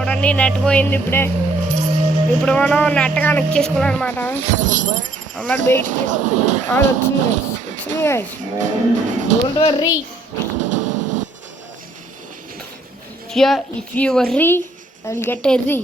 చూడండి నెట్ పోయింది ఇప్పుడే. ఇప్పుడు మనం నెట్ కనెక్ట్ చేసుకోవాలన్నమాట. అన్నాడు బయటికి. అది వచ్చింది గైస్, వచ్చింది guys. Don't worry, if you worry I will get err.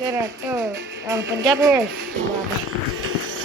సరే అట్టు పంచాయతీ గైస్,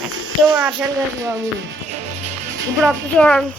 అట్టు మార్చాలి గైస్ బాబు. ఇప్పుడు వస్తుంది చూడండి.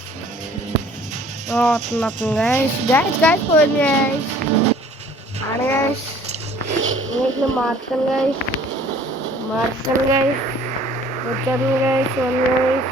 వస్తుంది గైస్, గైస్ గైస్ పోయింది గైస్. ఆడ గైస్ ఇట్లా మార్కండి గైస్, మార్కండి గైస్. వచ్చాను గైస్, వన్ గైస్.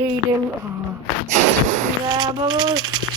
రీడింగ్ బాబు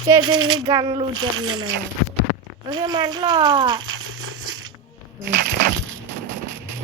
చేసేసి గన్లు వచ్చారు అదే మా ఇంట్లో.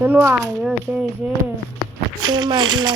నువ్వు ఆగు చేసి మా ఇంట్లో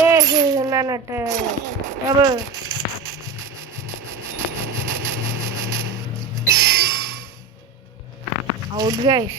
చేసిన్నట్టు బాబు. Out guys,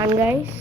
on guys.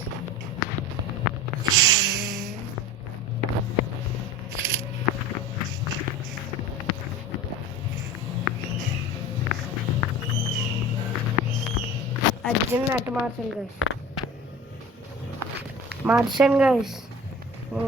Arjun అటు మార్చాలి గైస్, మార్చాను గైస్.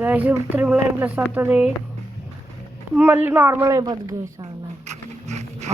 గైస్ ఇప్పుడు 3+9 వస్తుంది, మళ్ళీ నార్మల్ అయిపోద్ది గైస్.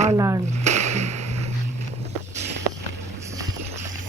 ఆన్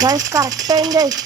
గైస్ కరెక్ట్ అయింది గైస్,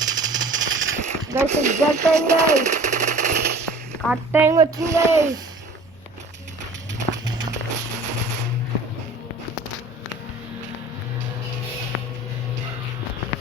గైస్ ఎగ్జాక్ట్ అయింది గైస్, కరెక్ట్ టైం వచ్చింది గైస్.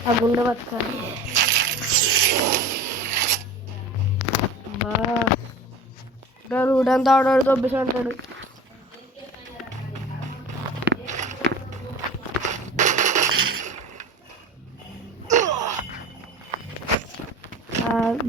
ఆ గుండె బతకాలి రూడంతా ఆడాడు దొబ్బేసి అంటాడు.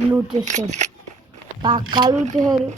లూట్ చేస్తాడు, పక్కా లూట్ చేశారు.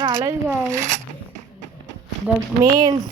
రాలేదు guys, that means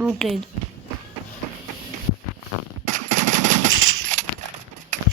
looted.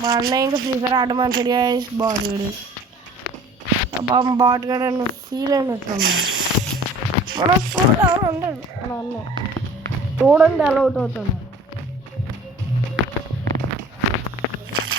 మా అన్నయ్య ఇంకా ఫ్రీ ఫైర్ ఆడడం మంచిది గైస్. బాట్ గడు పాపం, బాట్ గడు అని ఫీల్ అయినట్టున్నాడు. మనం చూడాలని ఉండదు, మన అన్నయ్య చూడండి ఎలా అవుట్ అవుతున్నాడు.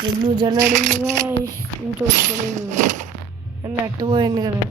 ఇల్లు జనడింది గైస్, చూసుకోలేదు నెట్ పోయింది కదా.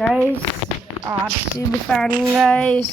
Guys RCB fan guys,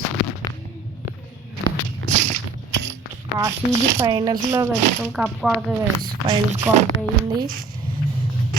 RCB ఫైనల్స్లో కొంచెం కప్ కొడుతుంది గైస్. ఫైనల్స్ క్వాలిఫై అయింది,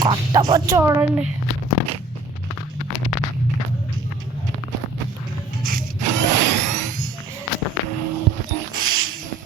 కొట్టబోచ్చు చూడండి.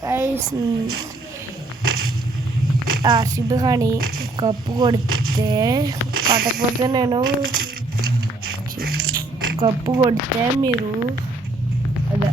గైస్ ఆర్సీబీ కానీ కప్పు కొట్టకపోతే నేను కప్పు కొడితే మీరు అదే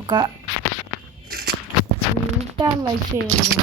ఒక 10 లైక్ చేయండి.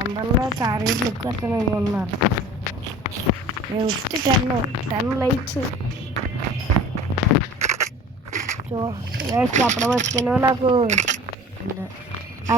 అందరిలో తారీఖు ఎక్కువ ఉన్నారు. నేను వస్తే 10 లైక్స్ చెప్పడం వచ్చిన నాకు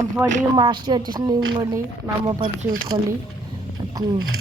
M40 మాస్టర్ వచ్చేసింది. ఇంకోండి నా మొబైల్ చూసుకోండి,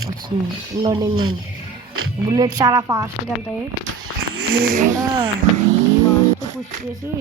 వచ్చింది. ఇంకోండి బుల్లెట్ చాలా ఫాస్ట్గా వెళ్తాయి. మీరు కూడా ఫాస్ట్ పుష్ చేసి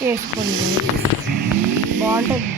చేసుకోండి, బాగుంటుంది.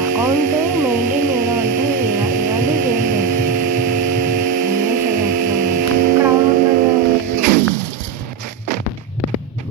అకౌంట్ మెయింటైన్ చేయడం అంటే ఇలాంటివి చేయండి.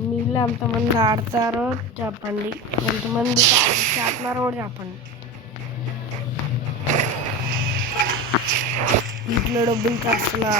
మీలో ఎంతమంది ఆడతారో చెప్పండి, ఎంతమంది చేస్తున్నారో కూడా చెప్పండి. వీటిలో డబ్బులు ఖర్చులా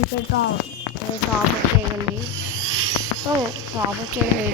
ఇక్కడ టాప్ చేయగలి టాప్ చేయగలి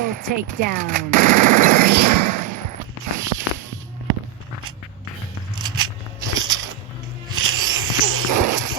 Double takedown.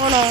అవునా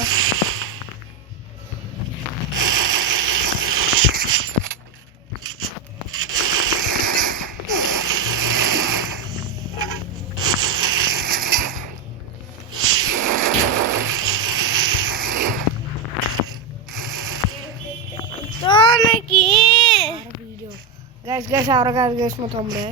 గైస్ గైస్ ఎవరో కాదు గైస్ మా తమ్ముడే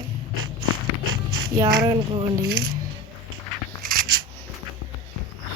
ఎవరో అనుకోకండి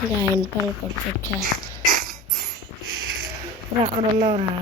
వెనకాల కొట్టొచ్చా అక్కడ ఉన్నవరా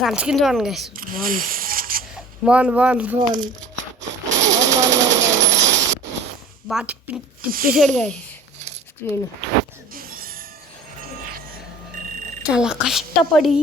గన్స్ కింద చూడండి గైస్ వన్ బాగా తిప్పేసాడు గైస్ స్క్రీన్ చాలా కష్టపడి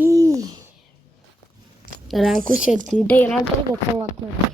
ర్యాంకు చేస్తుంటే ఇలాంటి గొప్ప వస్తున్నాడు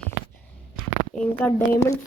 ఇంకా డైమండ్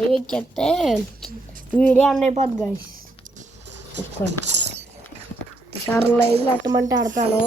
5 ఎక్కేస్తే వీడియో అన్న అయిపోద్ది గైస్ ఇక్కడ సార్ లైవ్లో అట్టమంటే ఆడతాను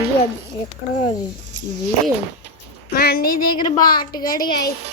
ఇది ఎక్కడ ఇది మా అన్ని దగ్గర బాటుగాడి గైస్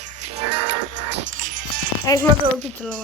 గైస్ మాకు పిక్చర్లో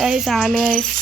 గైస్ ఆమె గైస్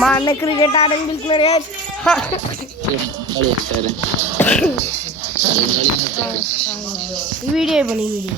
మా అన్న క్రికెట్ ఆడని పిలుస్తున్నారు గైస్ ఈ వీడియో అయిపోయింది ఈ వీడియో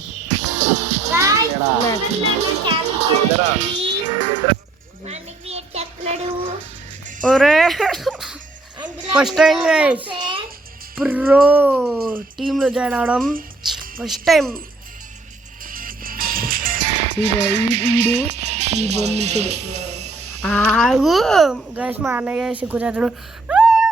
ఒరే ఫస్ట్ టైం గైస్ ప్రో టీంలో జాయిన్ అవడం ఫస్ట్ టైం ఆగు గైస్ మా అన్నయ్య గైస్ ఎక్కువ చేస్తాడు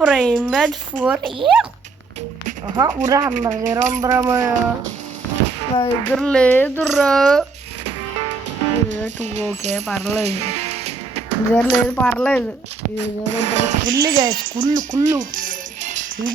ప్రైమ్ మ్యాచ్ 4 ఊరా అందరి దగ్గర ఉందరా నా దగ్గర లేదురా ఓకే పర్లేదు దగ్గర లేదు పర్లేదు కుళ్ళు గ్యాస్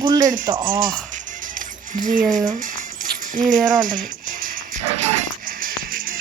కుళ్ళు ఎడతా ఈ దగ్గర ఉంటుంది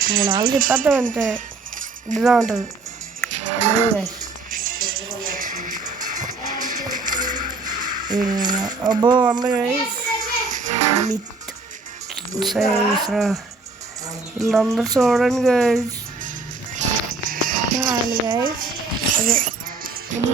3-4 తిప్పేస్తాం అంతే ఇదిగా ఉంటుంది అబ్బో అమ్మ గైస్ అమిత్ వీళ్ళందరూ చూడండి గైస్ గైస్ అదే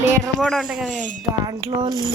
లీటర్ బోర్డు ఉంటాయి కదా గైస్ దాంట్లో ఎంత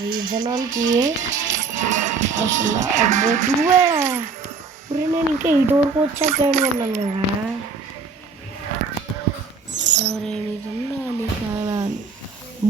రీజన్ వాళ్ళకి అసలు అబ్బో ఇప్పుడు నేను ఇంకా 8 వరకు వచ్చాక ఉన్నాను కదా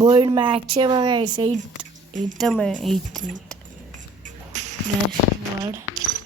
బోర్డ్ మ్యాక్స్ ఏమో గైస్ 8 వర్డ్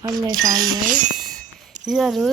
అన్నీ గైస్ ఇదారు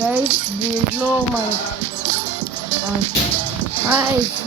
గైస్ దీంట్లో మన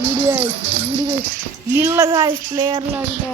వీడియో వీళ్ళ గైస్ ప్లేయర్లు అంటే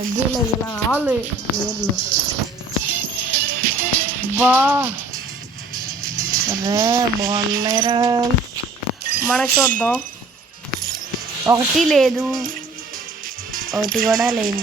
అదేలే ఇలా ఆలు ప్లేయర్లు బా అరే బాగున్నాయిరా మనకు చూద్దాం ఒకటి లేదు ఒకటి కూడా లేదు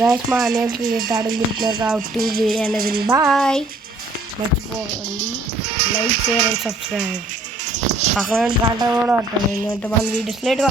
గైస్ మా అనే క్రికెట్ ఆడుకుంటున్నారు కాబట్టి వీడియో అనేది బాయ్ మర్చిపోకండి లైక్ షేర్ అండ్ సబ్స్క్రైబ్ పక్కన గంట కూడా ఉంటుంది ఎందుకంటే మన వీడియోస్ లేట్గా